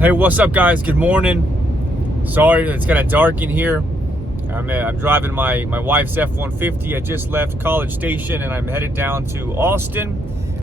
Hey, what's up, guys? Good morning. Sorry, it's kind of dark in here. I'm driving my wife's F-150. I just left College Station and I'm headed down to Austin,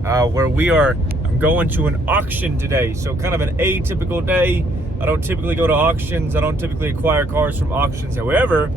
where I'm going to an auction today. So kind of an atypical day. I don't typically go to auctions. I don't typically acquire cars from auctions. However,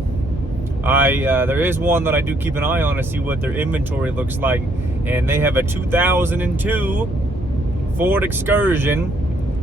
there is one that I do keep an eye on to see what their inventory looks like. And they have a 2002 Ford Excursion,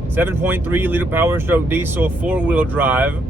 7.3 liter power stroke diesel, 4-wheel drive,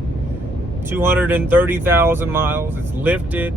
230,000 miles. It's lifted.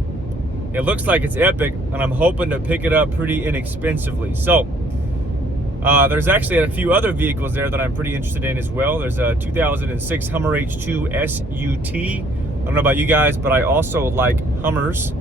It looks like it's epic, and I'm hoping to pick it up pretty inexpensively. So there's actually a few other vehicles there that I'm pretty interested in as well. There's a 2006 Hummer H2 SUT. I don't know about you guys, but I also like Hummers.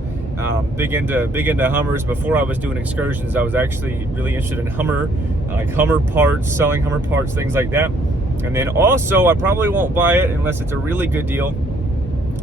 Big into Hummers. Before I was doing excursions, I was actually really interested in Hummer, like Hummer parts, selling Hummer parts, things like that. And then also, I probably won't buy it unless it's a really good deal.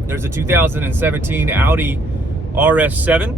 There's a 2017 Audi RS7.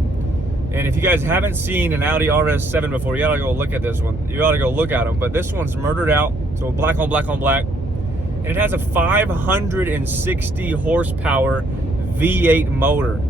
And if you guys haven't seen an Audi RS7 before, you gotta go look at this one. You gotta go look at them. But this one's murdered out, so black on black on black. And it has a 560 horsepower V8 motor.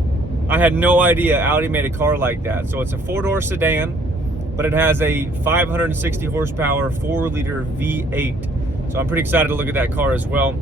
I had no idea Audi made a car like that. So it's a 4-door sedan, but it has a 560 horsepower 4-liter V8. So I'm pretty excited to look at that car as well.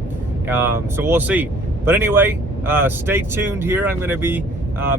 So we'll see. But anyway, stay tuned here. I'm going to be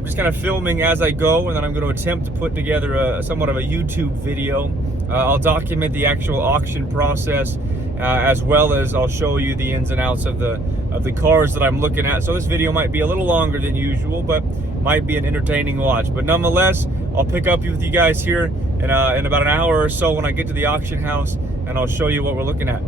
just kind of filming as I go, and then I'm going to attempt to put together somewhat of a YouTube video. I'll document the actual auction process, as well as I'll show you the ins and outs of the cars that I'm looking at. So this video might be a little longer than usual, but might be an entertaining watch. But nonetheless, I'll pick up with you guys here in about an hour or so when I get to the auction house, and I'll show you what we're looking at.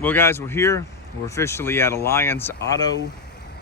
Well, guys, we're here. We're officially at Alliance Auto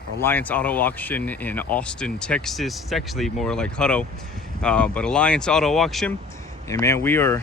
Auction in Austin, Texas. It's actually more like Hutto, but Alliance Auto Auction. And man, we are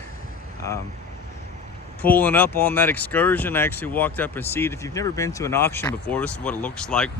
pulling up on that Excursion. I actually walked up and see it. If you've never been to an auction before, this is what it looks like.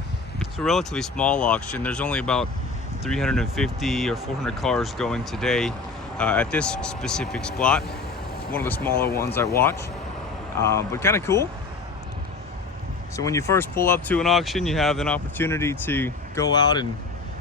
It's a relatively small auction. There's only about 350 or 400 cars going today at this specific spot. It's one of the smaller ones I watch, but kind of cool. So when you first pull up to an auction, you have an opportunity to go out and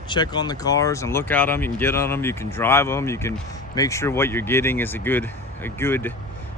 check on the cars and look at them. You can get on them, you can drive them, you can make sure what you're getting is a good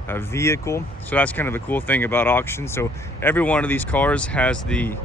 vehicle. So that's kind of the cool thing about auctions. So every one of these cars has the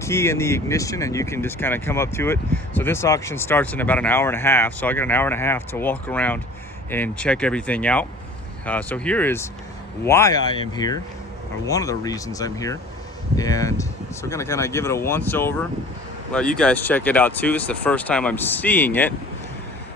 key in the ignition, and you can just kind of come up to it. So this auction starts in about an hour and a half. So I got an hour and a half to walk around and check everything out. So here is why I am here, or one of the reasons I'm here. And so we're gonna kind of give it a once over, let you guys check it out too. This is the first time I'm seeing it.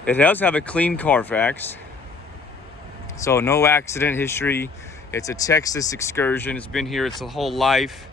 It does have a clean Carfax, so no accident history. It's a Texas Excursion. It's been here its whole life.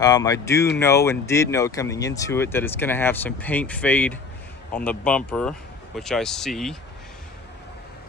I do know and did know coming into it that it's gonna have some paint fade on the bumper, which I see,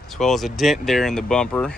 as well as a dent there in the bumper.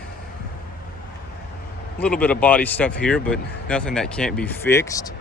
A little bit of body stuff here, but nothing that can't be fixed.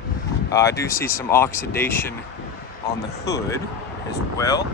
I do see some oxidation on the hood as well.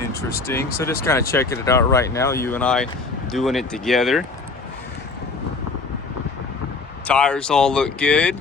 Interesting. So just kind of checking it out right now, you and I doing it together. Tires all look good.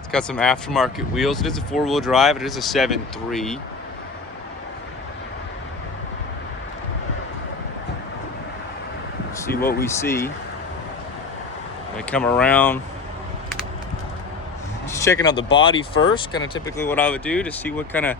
It's got some aftermarket wheels. It is a 4-wheel drive. It is a 7.3. See what we see. I come around, just checking out the body first, kind of typically what I would do to see what kind of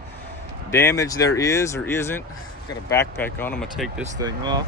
damage there is or isn't. Got a backpack on. I'm gonna take this thing off.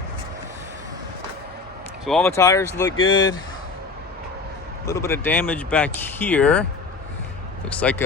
So all the tires look good. A little bit of damage back here. Looks like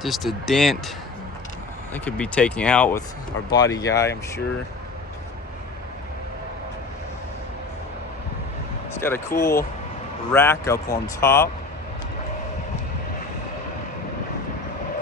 just a dent. It could be taken out with our body guy, I'm sure. It's got a cool rack up on top.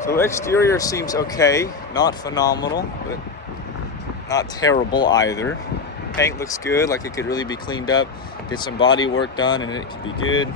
So exterior seems okay, not phenomenal, but not terrible either. Paint looks good, like it could really be cleaned up. Get some body work done and it could be good.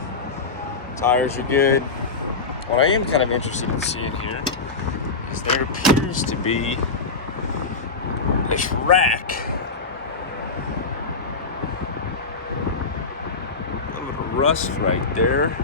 Tires are good. What I am kind of interested in seeing here is there appears to be this rack. A little bit of rust right there.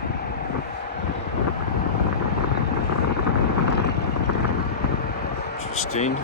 Interesting.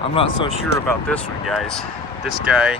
I'm not so sure about this one, guys. This guy's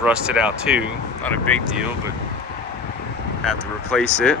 rusted out too. Not a big deal, but have to replace it.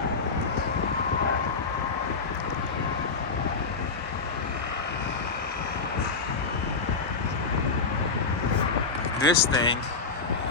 This thing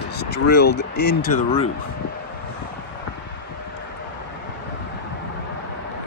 is drilled into the roof.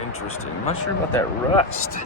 Interesting. I'm not sure about that rust.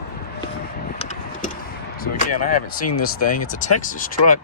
So again, I haven't seen this thing. It's a Texas truck.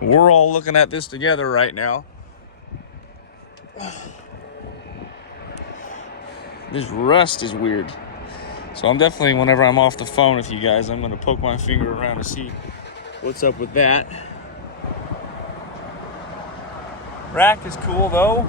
We're all looking at this together right now. This rust is weird. So I'm definitely, whenever I'm off the phone with you guys, I'm gonna poke my finger around to see what's up with that. Rack is cool though.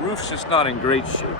Roof's just not in great shape.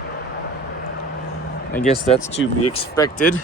I guess that's to be expected.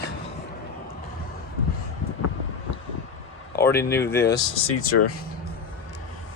Already knew this. Seats are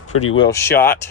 pretty well shot.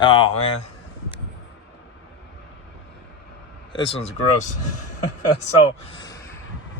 Oh man. This one's gross. So,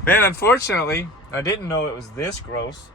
man, unfortunately, I didn't know it was this gross.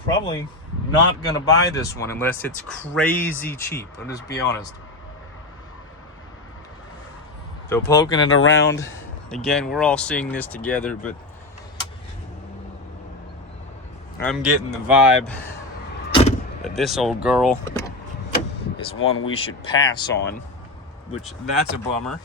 Probably not gonna buy this one unless it's crazy cheap. I'll just be honest. So poking it around, again, we're all seeing this together, but I'm getting the vibe that this old girl is one we should pass on, which that's a bummer.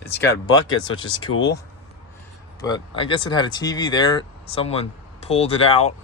It's got buckets, which is cool, but I guess it had a TV there. Someone pulled it out.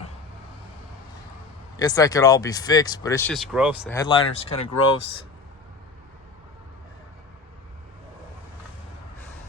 Guess that could all be fixed, but it's just gross. The headliner's kind of gross.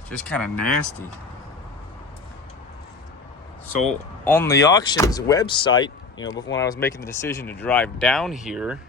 Just kind of nasty. So on the auction's website, you know, when I was making the decision to drive down here,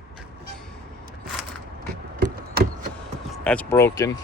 that's broken.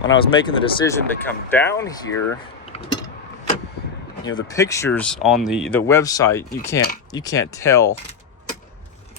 When I was making the decision to come down here, you know, the pictures on the website, you can't tell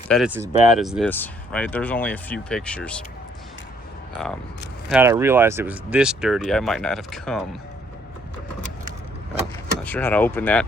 that it's as bad as this, right? There's only a few pictures. Had I realized it was this dirty, I might not have come. Well, not sure how to open that.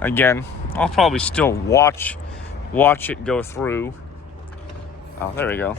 Again, I'll probably still watch it go through. Oh, there we go.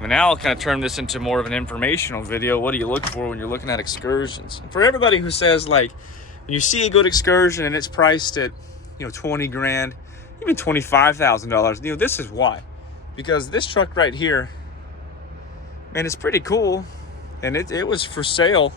But now I'll kind of turn this into more of an informational video. What do you look for when you're looking at excursions? For everybody who says, like, when you see a good excursion and it's priced at, you know, 20 grand, even $25,000, you know, this is why. Because this truck right here, man, it's pretty cool. And it was for sale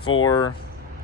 for,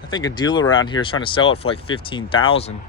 I think a dealer around here is trying to sell it for like 15,000.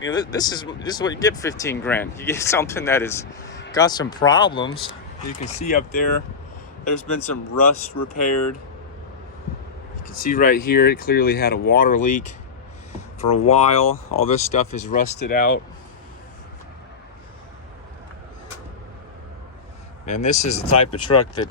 You know, this is what you get, 15 grand. You get something that has got some problems. You can see up there, there's been some rust repaired. You can see right here, it clearly had a water leak for a while. All this stuff is rusted out. And this is the type of truck that,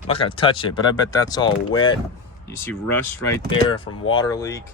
I'm not gonna touch it, but I bet that's all wet. You see rust right there from water leak.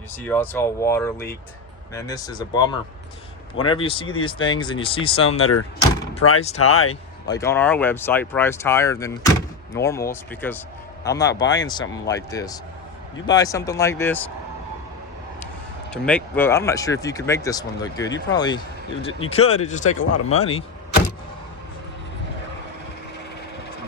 You see it's all water leaked. Man, this is a bummer. Whenever you see these things and you see some that are priced high, like on our website, priced higher than normal, it's because I'm not buying something like this. You buy something like this to make, well, I'm not sure if you could make this one look good. You could, it'd just take a lot of money. Some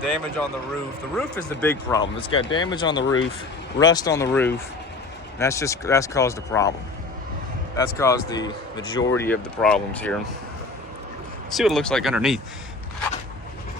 damage on the roof. The roof is the big problem. It's got damage on the roof, rust on the roof. That's caused the problem. That's caused the majority of the problems here. Let's see what it looks like underneath.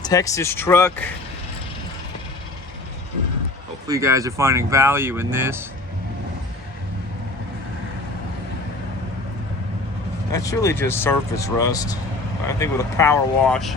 Texas truck. Hopefully you guys are finding value in this. That's really just surface rust. I think with a power wash,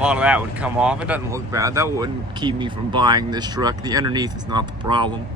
lot of that would come off. It doesn't look bad. That wouldn't keep me from buying this truck. The underneath is not the problem.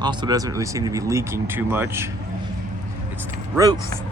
Also doesn't really seem to be leaking too much. It's the roof.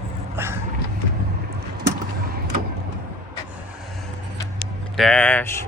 Dash.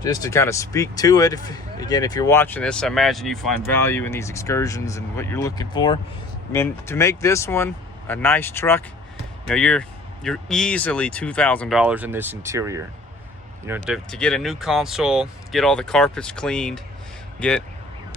Just to kind of speak to it, if you're watching this, I imagine you find value in these Excursions and what you're looking for. I mean, to make this one a nice truck, you know, you're easily $2,000 in this interior. You know, to get a new console, get all the carpets cleaned, get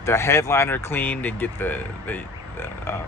the headliner cleaned, and get the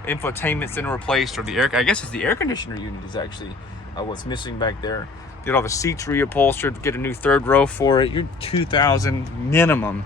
infotainment center replaced, or I guess it's the air conditioner unit is actually what's missing back there. Get all the seats reupholstered, get a new third row for it. You're $2,000 minimum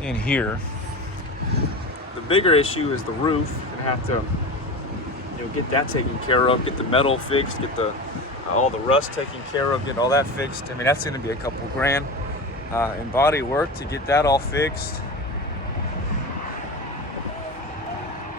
in here. The bigger issue is the roof. You're gonna have to, you know, get that taken care of, get the metal fixed, get all the rust taken care of, get all that fixed. I mean, that's gonna be a couple grand in body work to get that all fixed.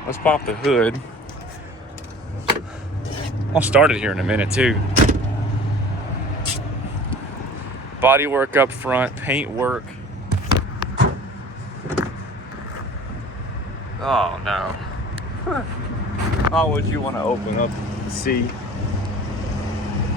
Let's pop the hood. I'll start it here in a minute too. Body work up front, paint work. Oh no. How would you want to open up the seat?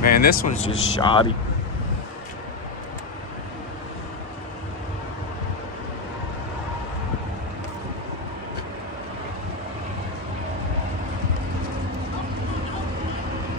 Man, this one's just shoddy.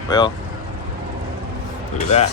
Well, look at that.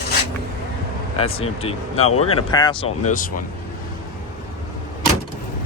That's empty. No, we're gonna pass on this one.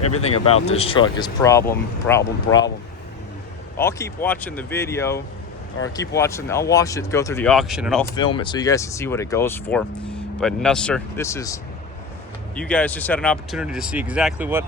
Everything about this truck is problem. I'll keep watching the video, or I'll watch it go through the auction and I'll film it so you guys can see what it goes for. But no, sir, you guys just had an opportunity to see exactly what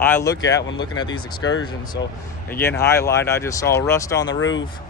I look at when looking at these Excursions. So again, highlight, I just saw rust on the roof.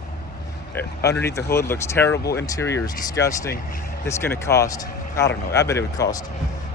Underneath the hood looks terrible. Interior is disgusting. It's gonna cost, I don't know, I bet it would cost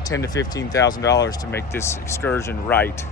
$10,000 to $15,000 to make this Excursion right.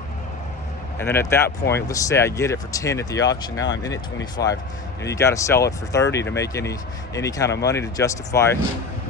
And then at that point, let's say I get it for 10 at the auction. Now I'm in at 25. And you got to sell it for 30 to make any kind of money to justify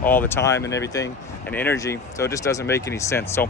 all the time and everything and energy. So it just doesn't make any sense. So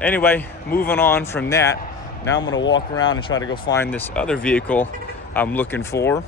anyway, moving on from that, now I'm gonna walk around and try to go find this other vehicle I'm looking for.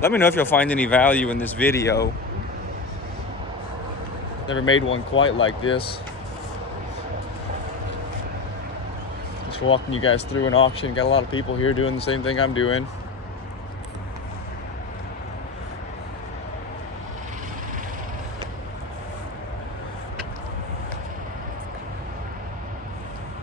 Let me know if you'll find any value in this video. Never made one quite like this. Just walking you guys through an auction. Got a lot of people here doing the same thing I'm doing.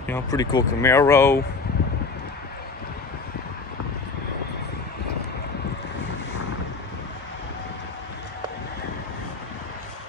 You know, pretty cool Camaro.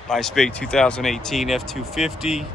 Nice big 2018 F-250.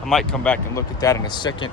I might come back and look at that in a second.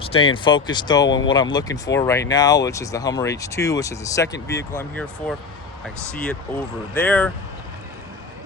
Staying focused though on what I'm looking for right now, which is the Hummer H2, which is the second vehicle I'm here for. I see it over there.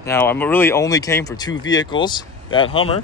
Now, I really only came for two vehicles, that Hummer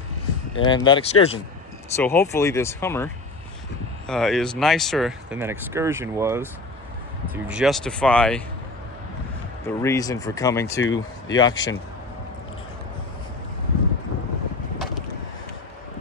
and that Excursion. So hopefully this Hummer is nicer than that Excursion was to justify the reason for coming to the auction.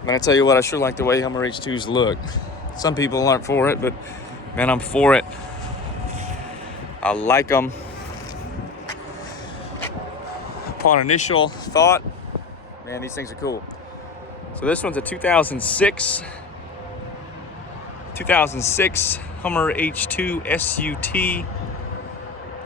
Man, I tell you what, I sure like the way Hummer H2s look. Some people aren't for it, but man, I'm for it. I like them. Upon initial thought, man, these things are cool. So this one's a 2006 Hummer H2 SUT,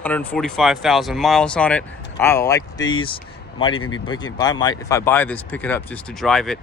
145,000 miles on it. I like these. Might even be booking. If I buy this, pick it up just to drive it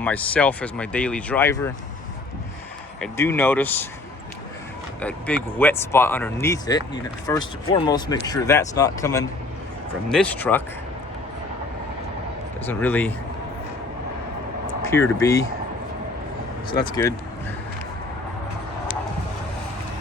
myself as my daily driver. I do notice that big wet spot underneath it. You know, first and foremost, make sure that's not coming from this truck. Doesn't really appear to be, so that's good.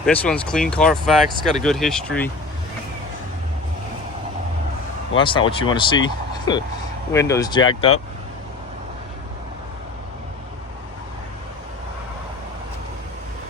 This one's clean Carfax. It's got a good history. Well, that's not what you want to see. Windows jacked up.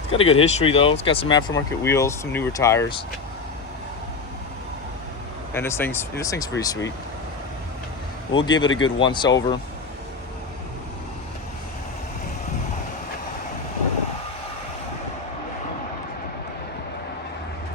It's got a good history though. It's got some aftermarket wheels, some newer tires. And this thing's pretty sweet. We'll give it a good once over.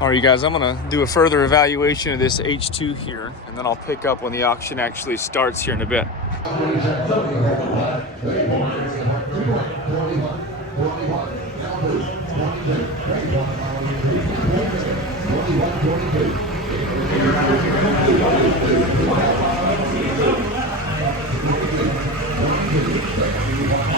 All right, you guys, I'm gonna do a further evaluation of this H2 here, and then I'll pick up when the auction actually starts here in a bit.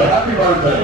Happy birthday.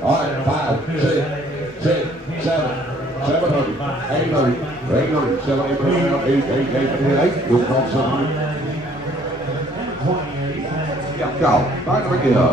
All right, 5, 6, 7, 700, 800, 800, 7, 8, you'll call something. Go, back to the go.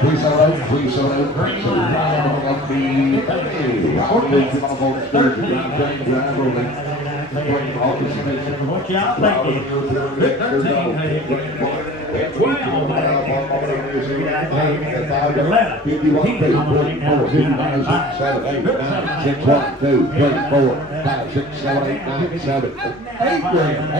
Please allow, please allow, please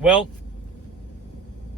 Well,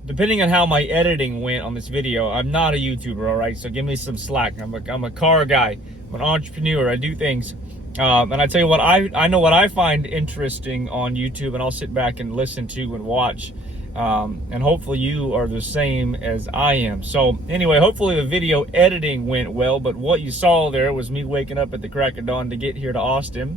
depending on how my editing went on this video, I'm not a YouTuber, all right? So give me some slack. I'm a car guy. I'm an entrepreneur. I do things. And I tell you what, I know what I find interesting on YouTube, and I'll sit back and listen to and watch. And hopefully you are the same as I am. So anyway, hopefully the video editing went well, but what you saw there was me waking up at the crack of dawn to get here to Austin.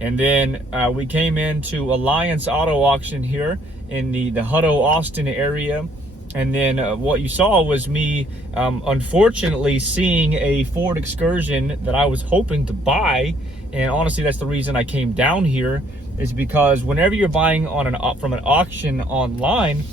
And then we came into Alliance Auto Auction here in the Hutto, Austin area. And then what you saw was me, unfortunately, seeing a Ford Excursion that I was hoping to buy. And honestly, that's the reason I came down here, is because whenever you're buying on from an auction online,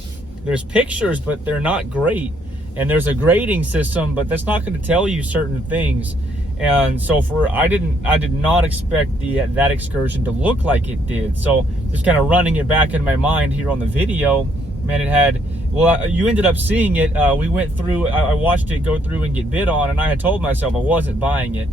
there's pictures, but they're not great. And there's a grading system, but that's not going to tell you certain things. And so I did not expect that Excursion to look like it did. So just kind of running it back in my mind here on the video, man, it had, well, you ended up seeing it. We went through, I watched it go through and get bid on, and I had told myself I wasn't buying it.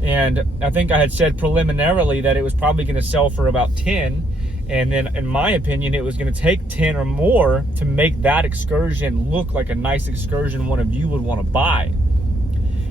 And I think I had said preliminarily that it was probably going to sell for about 10. And then in my opinion, it was going to take 10 or more to make that Excursion look like a nice Excursion one of you would want to buy.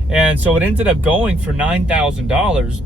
And so it ended up going for $9,000.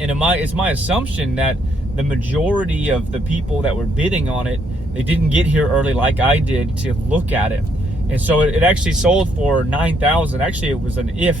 And it's my assumption that the majority of the people that were bidding on it, they didn't get here early like I did to look at it. And so it actually sold for $9,000. Actually, it was an if,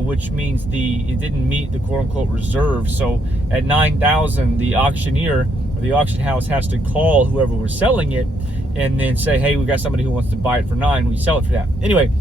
which means it didn't meet the quote-unquote reserve. So at $9,000, the auctioneer or the auction house has to call whoever was selling it and then say, hey, we got somebody who wants to buy it for $9,000. We sell it for that. Anyway,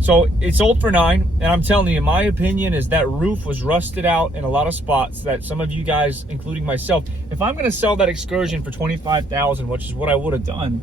so it sold for $9,000, and I'm telling you, my opinion is that roof was rusted out in a lot of spots that some of you guys, including myself, if I'm going to sell that Excursion for $25,000, which is what I would have done,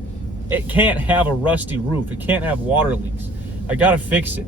it can't have a rusty roof. It can't have water leaks. I got to fix it.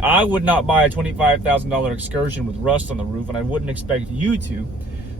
I would not buy a $25,000 Excursion with rust on the roof, and I wouldn't expect you to.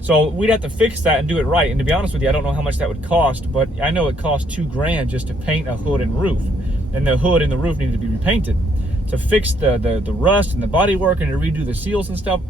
So we'd have to fix that and do it right. And to be honest with you, I don't know how much that would cost, but I know it cost $2,000 just to paint a hood and roof. And the hood and the roof needed to be repainted. To fix the rust and the bodywork and to redo the seals and stuff,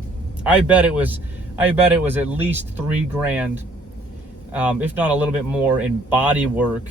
I bet it was I bet it was at least $3,000, if not a little bit more, in body work.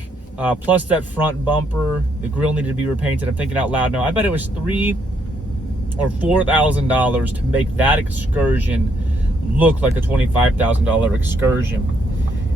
Plus that front bumper, the grill needed to be repainted. I'm thinking out loud now. I bet it was $3,000 or $4,000 to make that Excursion look like a $25,000 Excursion.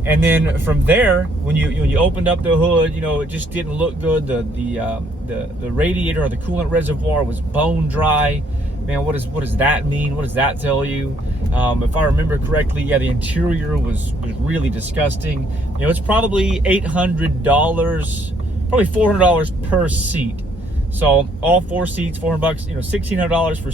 And then from there, when you opened up the hood, you know, it just didn't look good. The radiator or the coolant reservoir was bone dry. Man, what does that mean? What does that tell you? If I remember correctly, yeah, the interior was really disgusting. You know, it's probably $800, probably $400 per seat. So all 4 seats, $400, you know, $1,600 for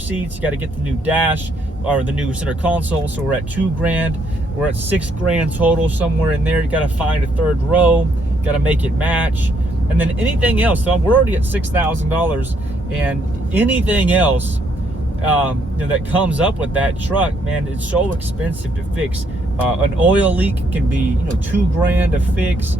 seats. You got to get the new dash or the new center console. So we're at $2,000. We're at $6,000 total, somewhere in there. You got to find a third row. Got to make it match. And then anything else. So we're already at $6,000, and anything else you know, that comes up with that truck, man, it's so expensive to fix. An oil leak can be, you know, $2,000 to fix.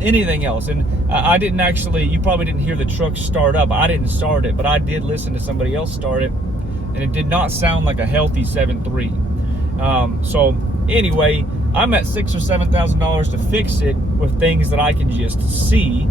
Anything else. And I didn't actually, you probably didn't hear the truck start up. I didn't start it, but I did listen to somebody else start it, and it did not sound like a healthy 7.3. So anyway, I'm at $6,000 or $7,000 to fix it with things that I can just see,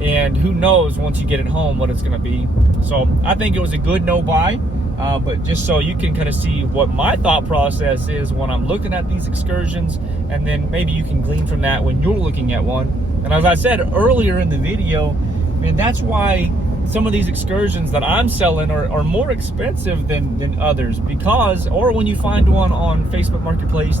and who knows once you get it home what it's going to be. So I think it was a good no buy. But just so you can kind of see what my thought process is when I'm looking at these Excursions, and then maybe you can glean from that when you're looking at one. And as I said earlier in the video, man, that's why some of these Excursions that I'm selling are more expensive than others, because, or when you find one on Facebook Marketplace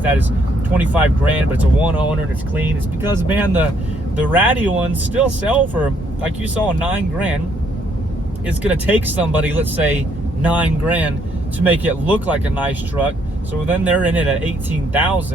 that is $25,000, but it's a one owner and it's clean, it's because, man, the ratty ones still sell for, like you saw, $9,000. It's going to take somebody, let's say, $9,000 to make it look like a nice truck. So then they're in it at $18,000,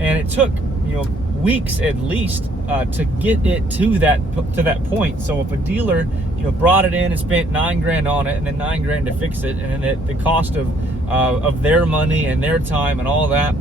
and it took, you know, weeks at least to get it to that point. So if a dealer, you know, brought it in and spent $9,000 on it, and then $9,000 to fix it, and then the cost of their money and their time and all that,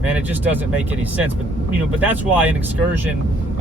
man, it just doesn't make any sense. But you know, but that's why an Excursion,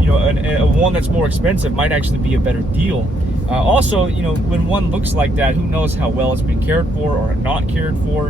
you know, a one that's more expensive might actually be a better deal. Also, you know, when one looks like that, who knows how well it's been cared for or not cared for,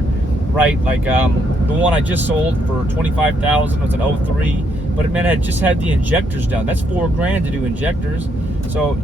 right? Like the one I just sold for $25,000 was an 03, but it, man, I just had the injectors done. That's $4,000 to do injectors. So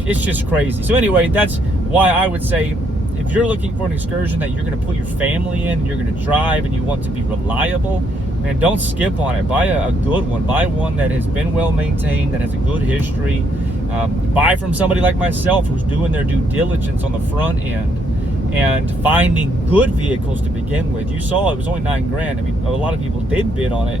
it's just crazy. So anyway, that's why I would say, if you're looking for an Excursion that you're going to put your family in, you're going to drive, and you want to be reliable, man, don't skip on it. Buy a good one. Buy one that has been well maintained, that has a good history. Buy from somebody like myself who's doing their due diligence on the front end and finding good vehicles to begin with. You saw it was only $9,000. I mean, a lot of people did bid on it,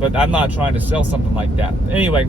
but I'm not trying to sell something like that. Anyway,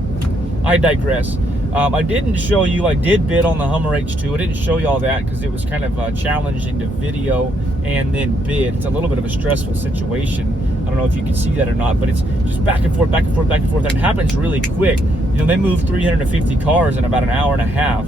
I digress. I didn't show you, I did bid on the Hummer H2. I didn't show you all that because it was kind of challenging to video and then bid. It's a little bit of a stressful situation. I don't know if you can see that or not, but it's just back and forth, back and forth, back and forth. And it happens really quick. You know, they move 350 cars in about an hour and a half.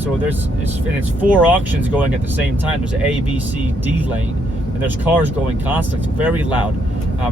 So it's 4 auctions going at the same time. There's an A, B, C, D lane, and there's cars going constant. It's very loud.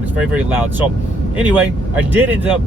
It's very, very loud. So anyway, I did end up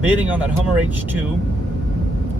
bidding on that Hummer H2.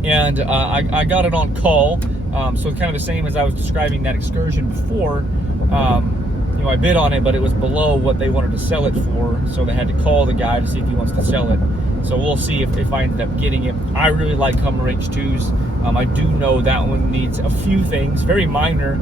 And I got it on call, so kind of the same as I was describing that Excursion before. You know, I bid on it, but it was below what they wanted to sell it for, so they had to call the guy to see if he wants to sell it. So we'll see if I ended up getting it. I really like Hummer H2s. I do know that one needs a few things, very minor,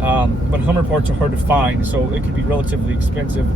but Hummer parts are hard to find, so it could be relatively expensive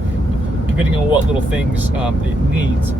depending on what little things it needs.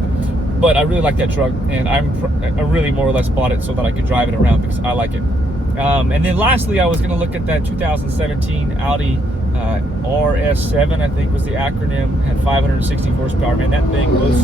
But I really like that truck, and I really more or less bought it so that I could drive it around because I like it. And then lastly, I was going to look at that 2017 Audi RS7, I think was the acronym. Had 560 horsepower. Man, that thing was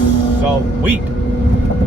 sweet.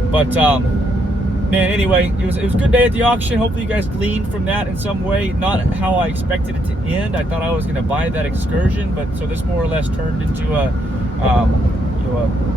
But man, anyway, it was a good day at the auction. Hopefully you guys gleaned from that in some way. Not how I expected it to end. I thought I was going to buy that Excursion, but so this more or less turned into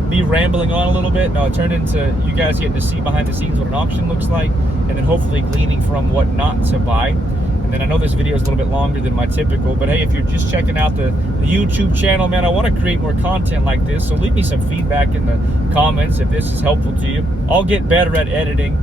me rambling on a little bit. No, it turned into you guys getting to see behind the scenes what an auction looks like, and then hopefully gleaning from what not to buy. And then I know this video is a little bit longer than my typical, but hey, if you're just checking out the YouTube channel, man, I want to create more content like this, so leave me some feedback in the comments if this is helpful to you. I'll get better at editing.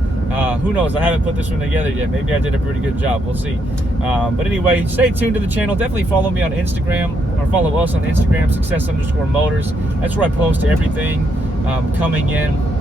Who knows? I haven't put this one together yet. Maybe I did a pretty good job. We'll see. But anyway, stay tuned to the channel. Definitely follow me on Instagram, or follow us on Instagram, success_motors. That's where I post everything coming in.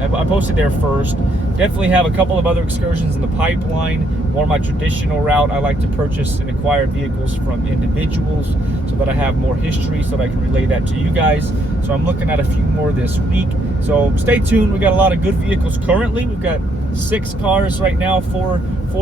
I posted there first. Definitely have a couple of other excursions in the pipeline. More my traditional route. I like to purchase and acquire vehicles from individuals so that I have more history, so that I can relay that to you guys. So I'm looking at a few more this week. So stay tuned. We got a lot of good vehicles currently. We've got 6 cars right now, 4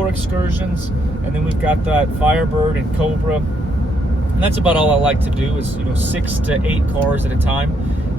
Excursions, and then we've got that Firebird and Cobra. And that's about all I like to do is, 6 to 8 cars at a time.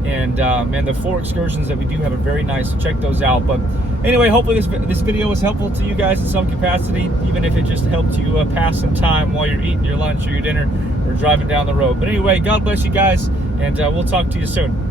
And the 4 Excursions that we do have are very nice, so check those out. But anyway, hopefully this video was helpful to you guys in some capacity, even if it just helped you pass some time while you're eating your lunch or your dinner or driving down the road. But anyway, God bless you guys, and we'll talk to you soon.